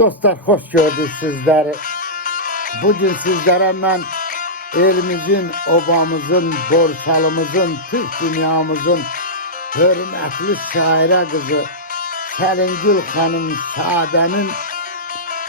Dostlar, hoş gördük sizleri. Bugün sizlere ben elimizin, obamızın, borsalımızın, Türk dünyamızın hürmetli şaire kızı Selingül Hanım Sade'nin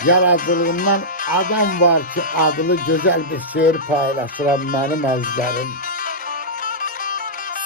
yaradıcılığından Adam Var Ki adlı güzel bir şiir paylaşıram benim ezberim.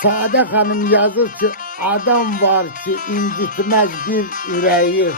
Sade Hanım yazır ki adam var ki incitmez bir yüreği.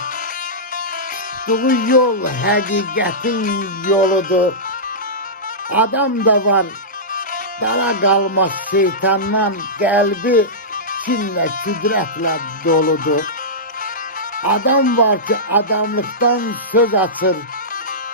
Tutduğu yol hakikatin yoludur. Adam da var dara kalmaz şeytandan, kalbi kinle küdretle doludur. Adam var ki adamlıktan söz atır,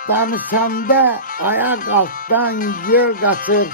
danışanda ayak alttan yer katır.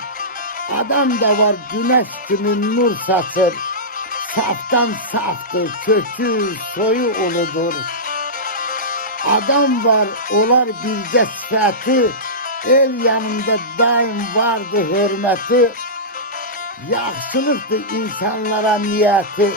Adam da var güneş gibi nur saçır, saftan saftır, kökü soyu uludur. Adam var olar bizde sifəti, el yanında daim vardı hürmeti. Yaxşılıqdır insanlara niyeti,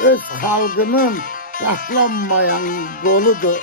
öz xalqının qatlanmayan qoludur.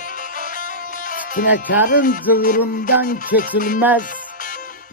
Fitnəkarın cığırından keçilməz,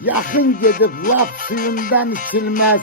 yakın gedib laf suyundan içilmez,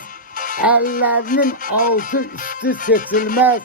ellerinin altı üstü seçilmez,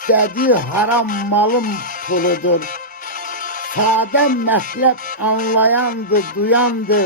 istediği haram malın puludur. Sade mətləb anlayandı, duyandı,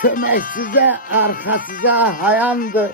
köməksize, arkasıza hayandı,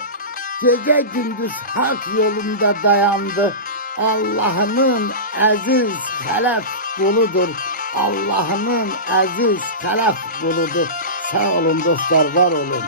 gece gündüz hak yolunda dayandı. Allah'ının əziz xələf quludur, Allah'ının əziz xələf quludur. Sağ olun dostlar, var olun.